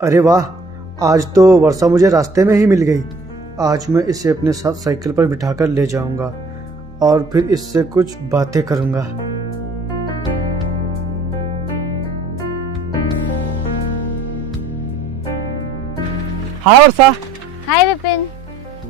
अरे वाह, आज तो वर्षा मुझे रास्ते में ही मिल गई। आज मैं इसे अपने साथ साइकिल पर बिठाकर ले जाऊंगा और फिर इससे कुछ बातें करूंगा। हाँ वर्षा। हाय विपिन।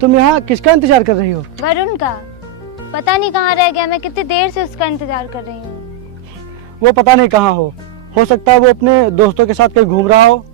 तुम यहाँ किसका इंतजार कर रही हो? वरुण का। पता नहीं कहाँ रह गया, मैं कितनी देर से उसका इंतजार कर रही हूँ। वो पता नहीं कहाँ हो सकता है वो अपने दोस्तों के साथ कहीं घूम रहा हो।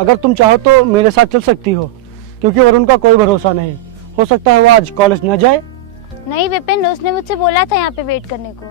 अगर तुम चाहो तो मेरे साथ चल सकती हो, क्योंकि वरुण का कोई भरोसा नहीं। हो सकता है वो आज कॉलेज न जाए। नहीं विपिन, उसने मुझसे बोला था यहाँ पे वेट करने को।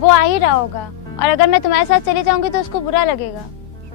वो आ ही रहा होगा, और अगर मैं तुम्हारे साथ चली जाऊंगी तो उसको बुरा लगेगा।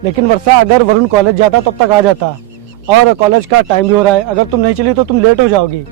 लेकिन वर्षा, अगर वरुण कॉलेज जाता तब तक आ जाता, और कॉलेज का टाइम भी हो रहा है। अगर तुम नहीं चली तो तुम लेट हो जाओगी।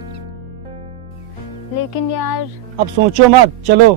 लेकिन यार। अब सोचो मत, चलो।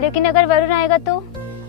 लेकिन अगर वरुण आएगा तो?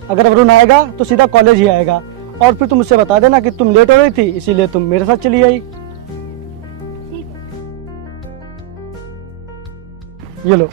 अगर वरुण आएगा तो सीधा कॉलेज ही आएगा, और फिर तुम उससे बता देना कि तुम लेट हो रही थी, इसीलिए तुम मेरे साथ चली आई। ये लो,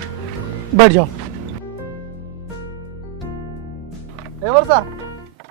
बैठ जाओ। वर्षा,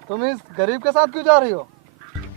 तुम इस गरीब के साथ क्यों जा रही हो?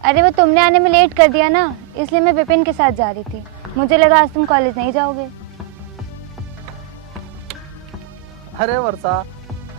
अरे वो तुमने आने में लेट कर दिया ना, इसलिए मैं विपिन के साथ जा रही थी। मुझे लगा आज तुम कॉलेज नहीं जाओगे। अरे वर्षा,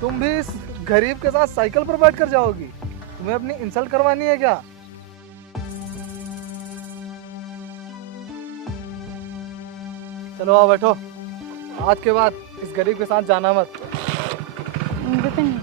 तुम भी इस गरीब के साथ साइकिल पर बैठकर जाओगी? तुम्हें अपनी इंसल्ट करवानी है क्या? चलो आओ बैठो। आज के बाद इस गरीब के साथ जाना मत। विपिन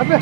अबे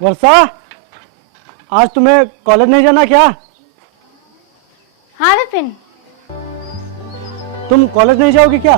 वर्षा, आज तुम्हें कॉलेज नहीं जाना क्या? हाँ विपिन। तुम कॉलेज नहीं जाओगी क्या?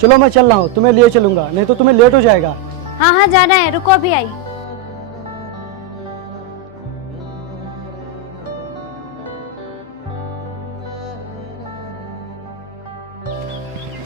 चलो मैं चल रहा हूँ, तुम्हें लिए चलूंगा, नहीं तो तुम्हें लेट हो जाएगा। हाँ हाँ जाना है, रुको अभी आई।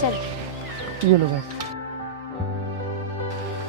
चल। ये लो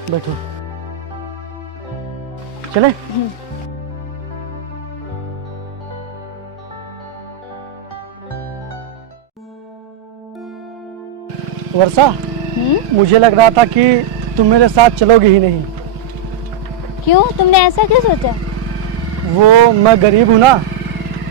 बैठो। चले? वर्षा, मुझे लग रहा था कि तुम मेरे साथ चलोगी ही नहीं। क्यों, तुमने ऐसा क्यों सोचा? वो मैं गरीब हूँ ना,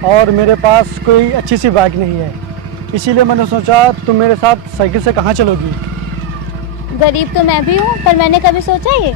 और मेरे पास कोई अच्छी सी बाइक नहीं है, इसीलिए मैंने सोचा तुम मेरे साथ साइकिल से कहाँ चलोगी। गरीब तो मैं भी हूँ, पर मैंने कभी सोचा ये?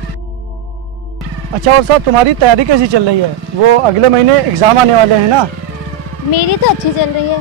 अच्छा वर्षा, तुम्हारी तैयारी कैसी चल रही है? वो अगले महीने एग्जाम आने वाले हैं ना। मेरी तो अच्छी चल रही है,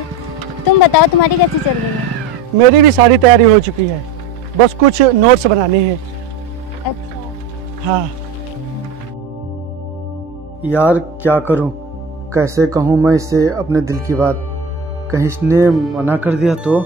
तुम बताओ तुम्हारी कैसी चल रही है? मेरी भी सारी तैयारी हो चुकी है, बस कुछ नोट्स बनाने हैं। अच्छा। हाँ यार क्या करूं, कैसे कहूं मैं इसे अपने दिल की बात? कहीं इसने मना कर दिया तो?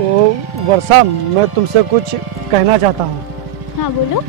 ओ वर्षा, मैं तुमसे कुछ कहना चाहता हूँ। हाँ बोलो।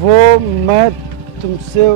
वो मैं तुमसे।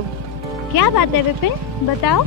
क्या बात है विपिन, बताओ।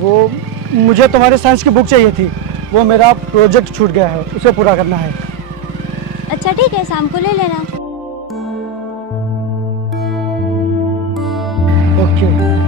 वो मुझे तुम्हारे साइंस की बुक चाहिए थी, वो मेरा प्रोजेक्ट छूट गया है, उसे पूरा करना है। अच्छा ठीक है, शाम को ले लेना। ओके।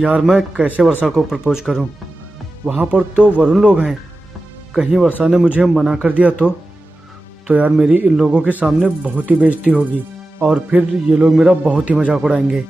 यार मैं कैसे वर्षा को प्रपोज करूं? वहां पर तो वरुण लोग हैं, कहीं वर्षा ने मुझे मना कर दिया तो यार मेरी इन लोगों के सामने बहुत ही बेइज्जती होगी और फिर ये लोग मेरा बहुत ही मजाक उड़ाएंगे।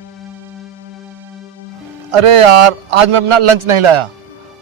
अरे यार, आज मैं अपना लंच नहीं लाया,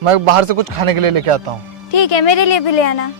मैं बाहर से कुछ खाने के लिए लेके आता हूँ। ठीक है, मेरे लिए भी ले आना।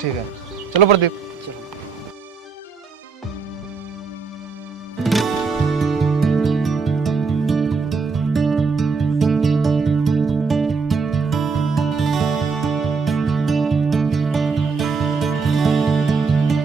ठीक है, चलो प्रदीप।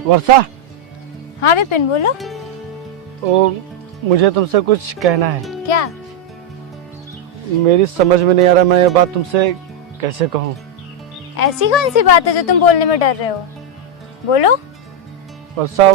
वर्षा, हाँ विपिन बोलो। मुझे तुमसे कुछ कहना है। क्या? मेरी समझ में नहीं आ रहा मैं ये बात तुमसे कैसे कहूँ। ऐसी कौन सी बात है जो तुम बोलने में डर रहे हो? बोलो। वर्षा,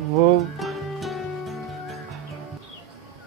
वो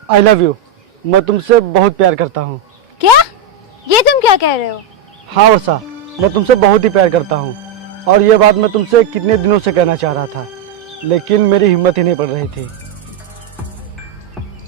आई लव यू, मैं तुमसे बहुत प्यार करता हूँ। क्या? ये तुम क्या कह रहे हो? हाँ वर्षा, मैं तुमसे बहुत ही प्यार करता हूँ और ये बात मैं तुमसे कितने दिनों से कहना चाह रहा था, लेकिन मेरी हिम्मत ही नहीं पड़ रही थी।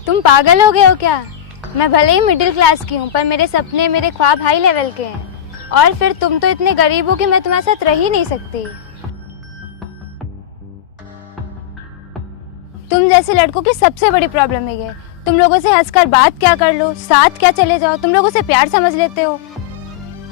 तुम पागल हो गए हो क्या? मैं भले ही मिडिल क्लास की हूँ, पर मेरे सपने, मेरे ख्वाब हाई लेवल के हैं। और फिर तुम तो इतने गरीब हो कि मैं तुम्हारे साथ रह ही नहीं सकती। तुम जैसे लड़कों की सबसे बड़ी प्रॉब्लम है ये। तुम लोगों से हंसकर बात क्या कर लो, साथ क्या चले जाओ, तुम लोगों से प्यार समझ लेते हो।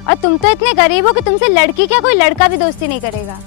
और तुम तो इतने गरीब हो कि तुमसे लड़की क्या कोई लड़का भी दोस्ती नहीं करेगा।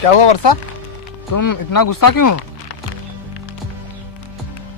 क्या हुआ वर्षा, तुम इतना गुस्सा क्यों हो?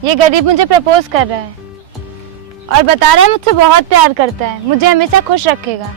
ये गरीब मुझे प्रपोज कर रहा है और बता रहा है मुझसे बहुत प्यार करता है, मुझे हमेशा खुश रखेगा।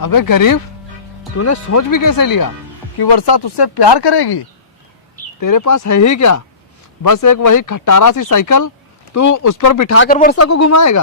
अबे गरीब, तूने सोच भी कैसे लिया कि वर्षा तुझसे प्यार करेगी? तेरे पास है ही क्या? बस एक वही खटारा सी साइकिल, तू उस पर बिठाकर वर्षा को घुमाएगा।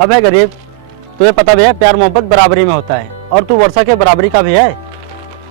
अबे गरीब, तुझे पता भी है प्यार मोहब्बत बराबरी में होता है और तू वर्षा के बराबरी का भी है।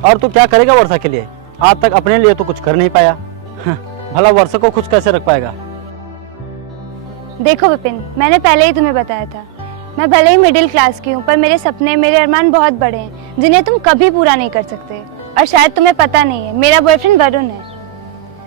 और तू क्या करेगा वर्षा के लिए? आज तक अपने लिए तो कुछ कर नहीं पाया। भला वर्षा को खुश कैसे रख पाएगा? देखो विपिन, मैंने पहले ही तुम्हें बताया था, मैं भले ही मिडिल क्लास की हूँ, पर मेरे सपने, मेरे अरमान बहुत बड़े हैं जिन्हें तुम कभी पूरा नहीं कर सकते। और शायद तुम्हें पता नहीं है, मेरा बॉयफ्रेंड वरुण है,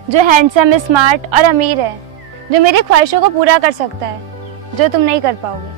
जो हैंडसम, स्मार्ट और अमीर है, जो मेरी ख्वाहिशों को पूरा कर सकता है, जो तुम नहीं कर पाओगे।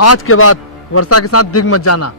आज के बाद वर्षा के साथ दिख मत जाना।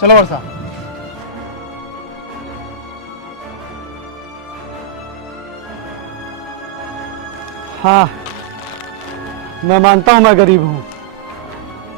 चलो वर्षा। हाँ, मैं मानता हूँ मैं गरीब हूँ,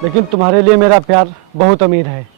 लेकिन तुम्हारे लिए मेरा प्यार बहुत अमीर है।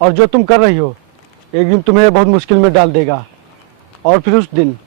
और जो तुम कर रही हो एक दिन तुम्हें बहुत मुश्किल में डाल देगा और फिर उस दिन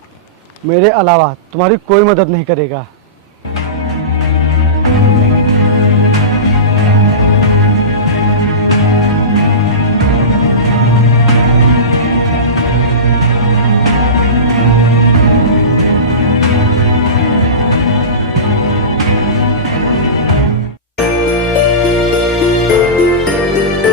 मेरे अलावा तुम्हारी कोई मदद नहीं करेगा।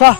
वर्षा,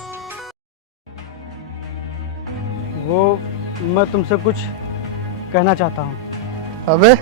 वो मैं तुमसे कुछ कहना चाहता हूँ। अबे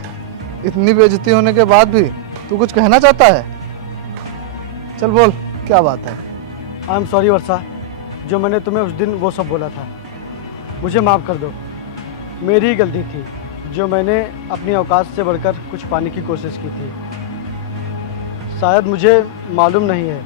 इतनी बेइज्जती होने के बाद भी तू कुछ कहना चाहता है? चल बोल, क्या बात है? आई एम सॉरी वर्षा, जो मैंने तुम्हें उस दिन वो सब बोला था, मुझे माफ़ कर दो। मेरी ही गलती थी जो मैंने अपनी औकात से बढ़कर कुछ पाने की कोशिश की थी। शायद मुझे मालूम नहीं है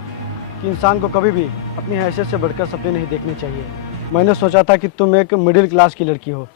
कि इंसान को कभी भी अपनी हैसियत से बढ़कर सपने नहीं देखने चाहिए। मैंने सोचा था कि तुम एक मिडिल क्लास की लड़की हो,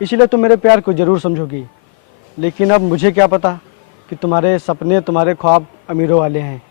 इसीलिए तुम मेरे प्यार को ज़रूर समझोगी, लेकिन अब मुझे क्या पता कि तुम्हारे सपने, तुम्हारे ख्वाब अमीरों वाले हैं।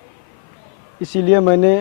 इसीलिए मैंने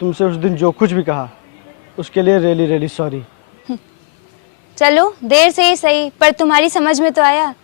तुमसे उस दिन जो कुछ भी कहा उसके लिए रियली रियली सॉरी। चलो देर से ही सही, पर तुम्हारी समझ में तो आया।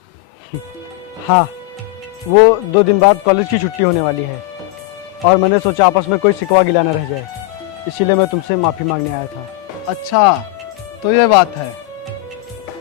हाँ, वो 2 दिन बाद कॉलेज की छुट्टी होने वाली है और मैंने सोचा आपस में कोई शिकवा गिला ना रह जाए, इसीलिए मैं तुमसे माफ़ी मांगने आया था। अच्छा तो ये बात है,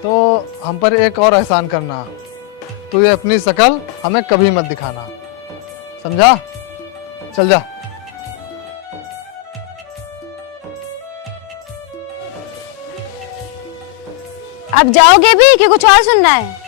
तो हम पर एक और एहसान करना, तू ये अपनी शकल हमें कभी मत दिखाना, समझा? चल जा। आप जाओगे भी कि कुछ और सुनना है?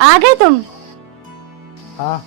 आ गए तुम? हाँ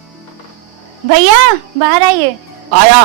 भैया बाहर आइए। आया।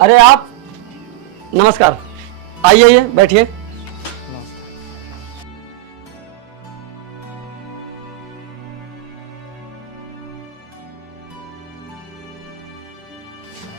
अरे आप, नमस्कार, आइए आइए बैठिए।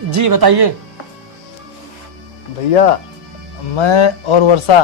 जी बताइए। भैया, मैं और वर्षा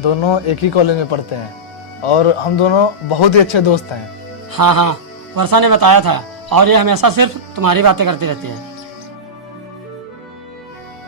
दोनों एक ही कॉलेज में पढ़ते हैं और हम दोनों बहुत ही अच्छे दोस्त हैं। हाँ हाँ, वर्षा ने बताया था, और ये हमेशा सिर्फ तुम्हारी बातें करती रहती है।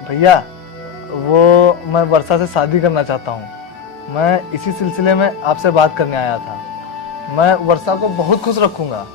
भैया, वो मैं वर्षा से शादी करना चाहता हूँ। मैं इसी सिलसिले में आपसे बात करने आया था। मैं वर्षा को बहुत खुश रखूंगा।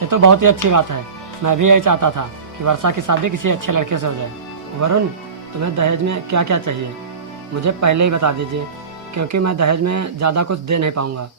ये तो बहुत ही अच्छी बात है। मैं भी यही चाहता था कि वर्षा की शादी किसी अच्छे लड़के से हो जाए। वरुण, तुम्हें दहेज में क्या क्या चाहिए मुझे पहले ही बता दीजिए, क्योंकि मैं दहेज में ज़्यादा कुछ दे नहीं पाऊंगा।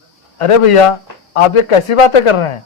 अरे भैया, आप ये कैसी बातें कर रहे हैं?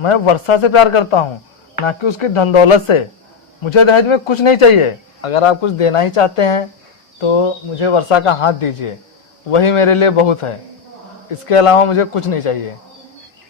मैं वर्षा से प्यार करता हूँ, ना कि उसकी धन दौलत से। मुझे दहेज में कुछ नहीं चाहिए। अगर आप कुछ देना ही चाहते हैं तो मुझे वर्षा का हाथ दीजिए, वही मेरे लिए बहुत है। इसके अलावा मुझे कुछ नहीं चाहिए।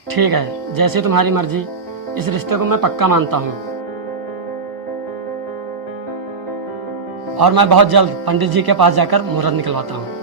ठीक है, जैसी तुम्हारी मर्जी। इस रिश्ते को मैं पक्का मानता हूँ, और मैं बहुत जल्द पंडित जी के पास जाकर मुहूर्त निकलवाता हूँ।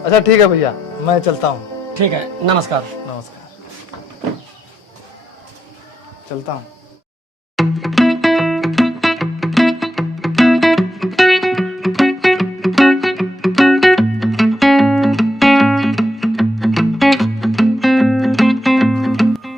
अच्छा ठीक है भैया, मैं चलता हूँ। ठीक है, नमस्कार। नमस्कार, चलता हूँ।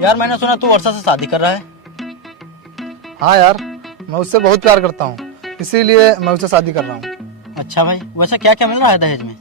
यार, मैंने सुना तू वर्षा से शादी कर रहा है। हाँ यार, मैं उससे बहुत प्यार करता हूँ, इसीलिए मैं उससे शादी कर रहा हूँ। अच्छा भाई, वैसे क्या क्या मिल रहा है दहेज में?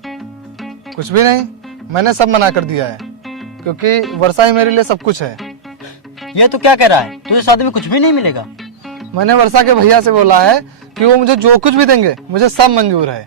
कुछ भी नहीं, मैंने सब मना कर दिया है, क्योंकि वर्षा ही मेरे लिए सब कुछ है। ये तो क्या कह रहा है, तुझे शादी में कुछ भी नहीं मिलेगा? मैंने वर्षा के भैया से बोला है कि वो मुझे जो कुछ भी देंगे मुझे सब मंजूर है।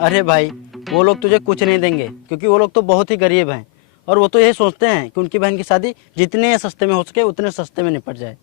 अरे भाई, वो लोग तुझे कुछ नहीं देंगे, क्योंकि वो लोग तो बहुत ही गरीब हैं, और वो तो यही सोचते हैं कि उनकी बहन की शादी जितने सस्ते में हो सके उतने सस्ते में निपट जाए।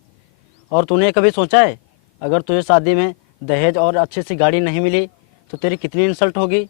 और तूने कभी सोचा है, अगर तुझे शादी में दहेज और अच्छी सी गाड़ी नहीं मिली तो तेरी कितनी इंसल्ट होगी,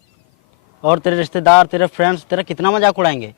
और तेरे रिश्तेदार, तेरे फ्रेंड्स तेरा कितना मजाक उड़ाएंगे।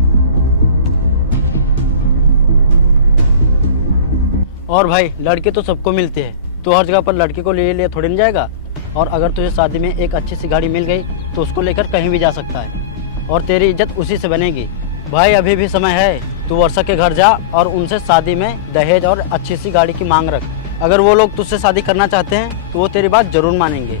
और भाई, लड़के तो सबको मिलते हैं, तो हर जगह पर लड़के को ले लिया थोड़ी नहीं जाएगा। और अगर तुझे शादी में एक अच्छी सी गाड़ी मिल गई तो उसको लेकर कहीं भी जा सकता है, और तेरी इज्जत उसी से बनेगी। भाई, अभी भी समय है, तू वर्षा के घर जा और उनसे शादी में दहेज और अच्छी सी गाड़ी की मांग रख। अगर वो लोग तुझसे शादी करना चाहते हैं तो वो तेरी बात जरूर मानेंगे।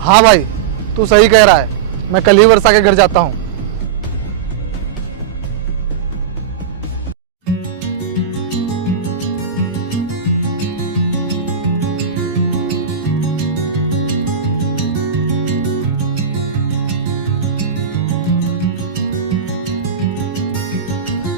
हाँ भाई, तू सही कह रहा है, मैं कल ही वर्षा के घर जाता हूँ।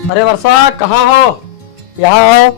अरे वर्षा कहाँ हो? यहाँ आओ।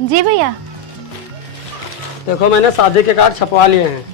जी भैया। देखो मैंने शादी के कार्ड छपवा लिए हैं।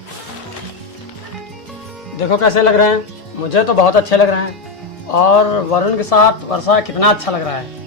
देखो कैसे लग रहे हैं? मुझे तो बहुत अच्छे लग रहे हैं। और वरुण के साथ वर्षा कितना अच्छा लग रहा है।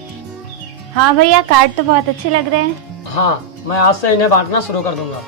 हाँ भैया, कार्ड तो बहुत अच्छे लग रहे हैं। हाँ, मैं आज से इन्हें बांटना शुरू कर दूंगा।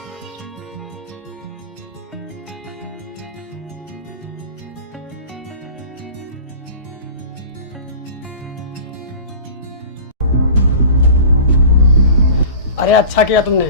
अरे अच्छा किया तुमने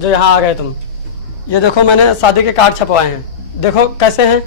जो यहाँ आ गए तुम। ये देखो मैंने शादी के कार्ड छपवाए हैं। देखो कैसे हैं।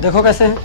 देखो कैसे हैं।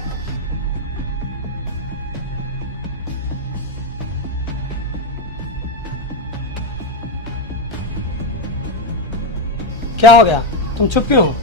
क्या हो गया? तुम चुप क्यों हो?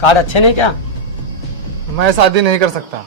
कार्ड अच्छे नहीं क्या? मैं शादी नहीं कर सकता।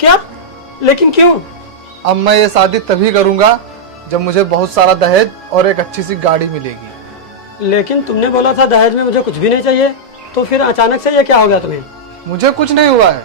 क्या? लेकिन क्यों? अब मैं ये शादी तभी करूंगा जब मुझे बहुत सारा दहेज और एक अच्छी सी गाड़ी मिलेगी। लेकिन तुमने बोला था दहेज में मुझे कुछ भी नहीं चाहिए, तो फिर अचानक से ये क्या हो गया तुम्हें? मुझे कुछ नहीं हुआ है,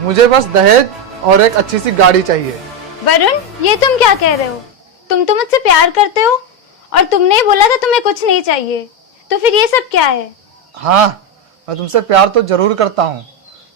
मुझे बस दहेज और एक अच्छी सी गाड़ी चाहिए। वरुण, ये तुम क्या कह रहे हो? तुम तो मुझसे प्यार करते हो और तुमने ही बोला था तुम्हें कुछ नहीं चाहिए, तो फिर ये सब क्या है? हाँ, मैं तुमसे प्यार तो जरूर करता हूँ,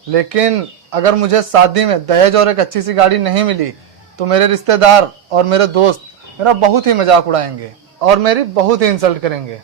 लेकिन अगर मुझे शादी में दहेज और एक अच्छी सी गाड़ी नहीं मिली तो मेरे रिश्तेदार और मेरे दोस्त मेरा बहुत ही मजाक उड़ाएंगे और मेरी बहुत ही इंसल्ट करेंगे।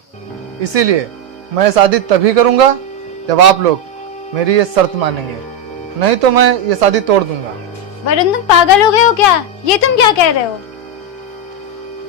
इसीलिए मैं शादी तभी करूंगा जब आप लोग मेरी ये शर्त मानेंगे, नहीं तो मैं ये शादी तोड़ दूंगा। वरुण, तुम पागल हो गए हो क्या? ये तुम क्या कह रहे हो?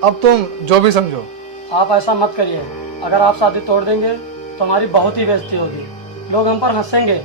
अब तुम जो भी समझो। आप ऐसा मत करिए। अगर आप शादी तोड़ देंगे तो हमारी बहुत ही बेइज्जती होगी, लोग हम पर हंसेंगे।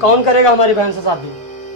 कौन करेगा हमारी बहन से शादी?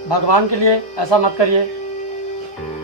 भगवान के लिए ऐसा मत करिए।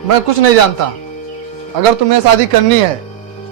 मैं कुछ नहीं जानता। अगर तुम्हें शादी करनी है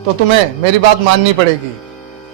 तो तुम्हें मेरी बात माननी पड़ेगी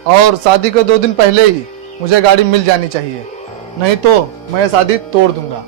और शादी के 2 दिन पहले ही मुझे गाड़ी मिल जानी चाहिए, नहीं तो मैं शादी तोड़ दूंगा।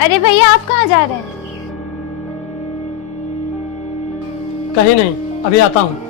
अरे भैया, आप कहाँ जा रहे हैं? कहीं नहीं, अभी आता हूँ।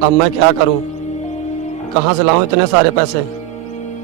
अब मैं क्या करूं? कहां से लाऊं इतने सारे पैसे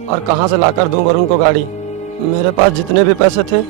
और कहां से लाकर दूं वरुण को गाड़ी? मेरे पास जितने भी पैसे थे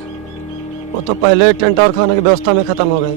वो तो पहले ही टेंट और खाने की व्यवस्था में ख़त्म हो गए,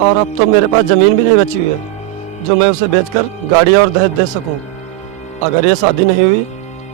और अब तो मेरे पास ज़मीन भी नहीं बची हुई है जो मैं उसे बेचकर गाड़ी और दहेज दे सकूं। अगर ये शादी नहीं हुई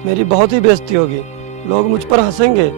मेरी बहुत ही बेइज्जती होगी, लोग मुझ पर हंसेंगे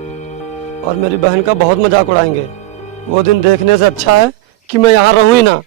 और मेरी बहन का बहुत मजाक उड़ाएंगे। वो दिन देखने से अच्छा है कि मैं यहाँ रहूं ही ना।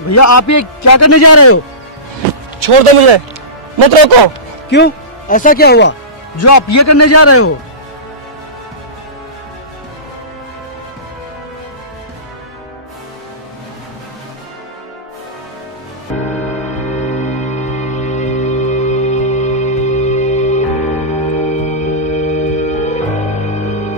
भैया, आप ये क्या करने जा रहे हो? छोड़ दो मुझे, मत रोको। क्यों? ऐसा क्या हुआ जो आप ये करने जा रहे हो?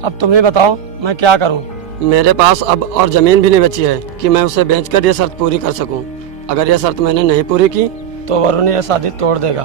अब तुम्हें बताओ मैं क्या करूं? मेरे पास अब और ज़मीन भी नहीं बची है कि मैं उसे बेचकर ये शर्त पूरी कर सकूं। अगर ये शर्त मैंने नहीं पूरी की तो वरुण ये शादी तोड़ देगा,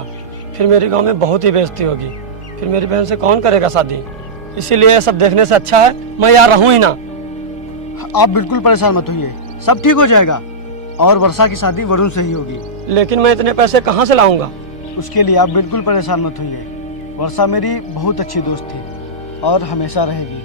फिर मेरे गांव में बहुत ही बेइज्जती होगी, फिर मेरी बहन से कौन करेगा शादी? इसीलिए ये सब देखने से अच्छा है मैं यहाँ रहूं ही ना। आप बिल्कुल परेशान मत होइए, सब ठीक हो जाएगा और वर्षा की शादी वरुण से ही होगी। लेकिन मैं इतने पैसे कहाँ से लाऊंगा? उसके लिए आप बिल्कुल परेशान मत होइए। वर्षा मेरी बहुत अच्छी दोस्त थी और हमेशा रहेगी।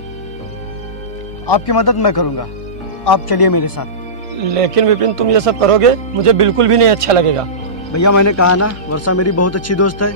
आपकी मदद मैं करूंगा, आप चलिए मेरे साथ। लेकिन विपिन, तुम ये सब करोगे मुझे बिल्कुल भी नहीं अच्छा लगेगा। भैया, मैंने कहा ना, वर्षा मेरी बहुत अच्छी दोस्त है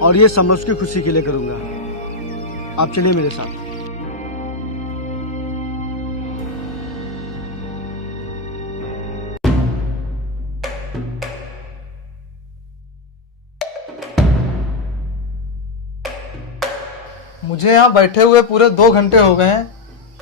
और ये सब मैं उसकी खुशी के लिए करूंगा। आप चलिए मेरे साथ। मुझे यहाँ बैठे हुए पूरे 2 घंटे हो गए हैं,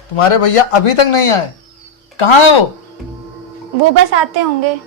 तुम्हारे भैया अभी तक नहीं आए। कहाँ है वो बस आते होंगे।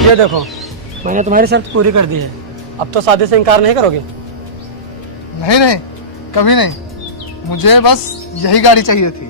ये देखो, मैंने तुम्हारी शर्त पूरी कर दी है। अब तो शादी से इनकार नहीं करोगे? नहीं नहीं, कभी नहीं। मुझे बस यही गाड़ी चाहिए थी।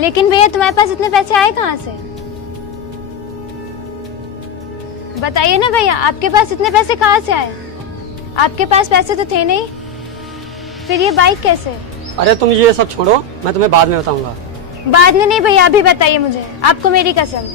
लेकिन भैया तुम्हारे पास इतने पैसे आए कहाँ से? बताइए ना भैया, आपके पास इतने पैसे कहाँ से आए? आपके पास पैसे तो थे नहीं, फिर ये बाइक कैसे? अरे तुम ये सब छोड़ो, मैं तुम्हें बाद में बताऊंगा। बाद में नहीं भैया, अभी बताइए मुझे, आपको मेरी कसम।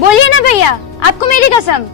बोलिए ना भैया, आपको मेरी कसम।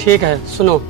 ठीक है, सुनो।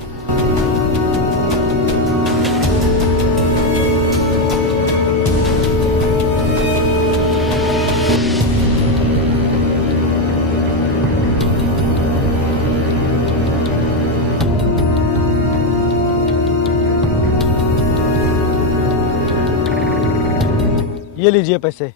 ये लीजिए पैसे,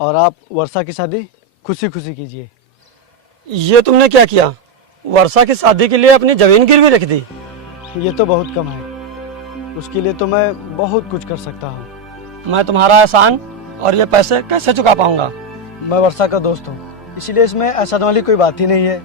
और आप वर्षा की शादी खुशी खुशी कीजिए। ये तुमने क्या किया? वर्षा की शादी के लिए अपनी जमीन गिरवी रख दी? ये तो बहुत कम है, उसके लिए तो मैं बहुत कुछ कर सकता हूँ। मैं तुम्हारा एहसान और ये पैसे कैसे चुका पाऊंगा? मैं वर्षा का दोस्त हूँ, इसलिए इसमें एहसान वाली कोई बात ही नहीं है।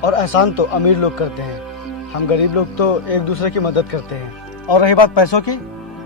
और एहसान तो अमीर लोग करते हैं, हम गरीब लोग तो एक दूसरे की मदद करते हैं। और रही बात पैसों की,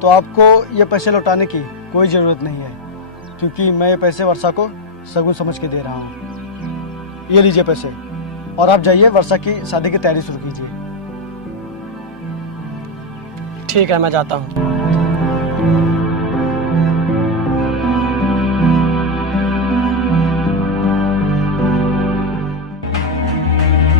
तो आपको ये पैसे लौटाने की कोई ज़रूरत नहीं है, क्योंकि मैं ये पैसे वर्षा को शगुन समझ के दे रहा हूँ। ये लीजिए पैसे, और आप जाइए वर्षा की शादी की तैयारी शुरू कीजिए। ठीक है, मैं जाता हूँ।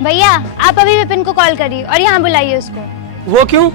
भैया आप अभी विपिन को कॉल करिए और यहाँ बुलाइए उसको। वो क्यों?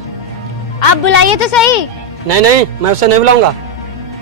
आप बुलाइए तो सही। नहीं नहीं, मैं उसे नहीं बुलाऊंगा।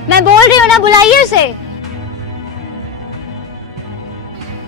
मैं बोल रही हूँ ना, बुलाइए उसे।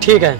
ठीक है।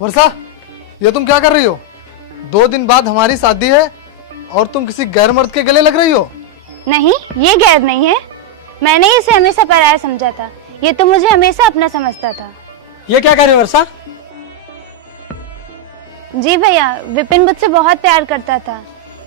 वर्षा, ये तुम क्या कर रही हो? 2 दिन बाद हमारी शादी है और तुम किसी गैर मर्द के गले लग रही हो? नहीं, ये गैर नहीं है। मैंने इसे हमेशा पराया समझा था, ये तो मुझे हमेशा अपना समझता था। ये क्या कह रही हो वर्षा? जी भैया, विपिन मुझसे बहुत प्यार करता था,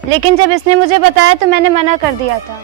लेकिन जब इसने मुझे बताया तो मैंने मना कर दिया था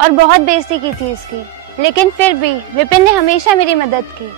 और बहुत बेइज्जती की थी इसकी। लेकिन फिर भी विपिन ने हमेशा मेरी मदद की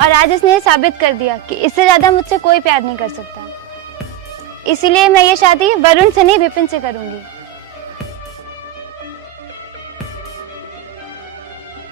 और आज इसने ये साबित कर दिया कि इससे ज्यादा मुझसे कोई प्यार नहीं कर सकता। इसीलिए मैं ये शादी वरुण से नहीं, विपिन से करूंगी।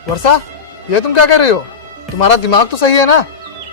वर्षा, ये तुम क्या कर रही हो? तुम्हारा दिमाग तो सही है ना?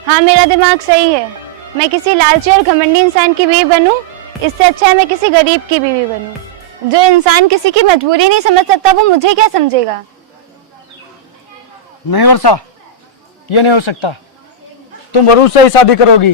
हाँ, मेरा दिमाग सही है। मैं किसी लालची और घमंडी इंसान की बीवी बनूं, इससे अच्छा है मैं किसी गरीब की बीवी बनूं। जो इंसान किसी की मजबूरी नहीं समझ सकता, वो मुझे क्या समझेगा? नहीं वर्षा, ये नहीं हो सकता। तुम वरुण से ही शादी करोगी,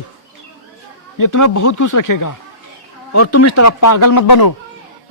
ये तुम्हें बहुत खुश रखेगा और तुम इस तरह पागल मत बनो।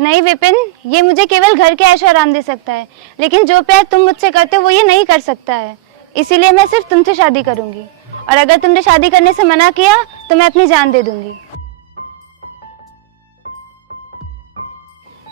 नहीं विपिन, ये मुझे केवल घर के ऐशो आराम दे सकता है, लेकिन जो प्यार तुम मुझसे करते हो वो ये नहीं कर सकता है। इसीलिए मैं सिर्फ तुमसे शादी करूंगी, और अगर तुमने शादी करने से मना किया तो मैं अपनी जान दे दूंगी।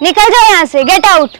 निकल जाओ यहाँ से, गेट आउट।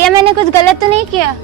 भैया मैंने कुछ गलत तो नहीं किया?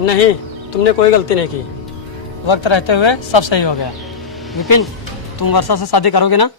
नहीं, तुमने कोई गलती नहीं की। वक्त रहते हुए सब सही हो गया। विपिन, तुम वर्षा से शादी करोगे ना?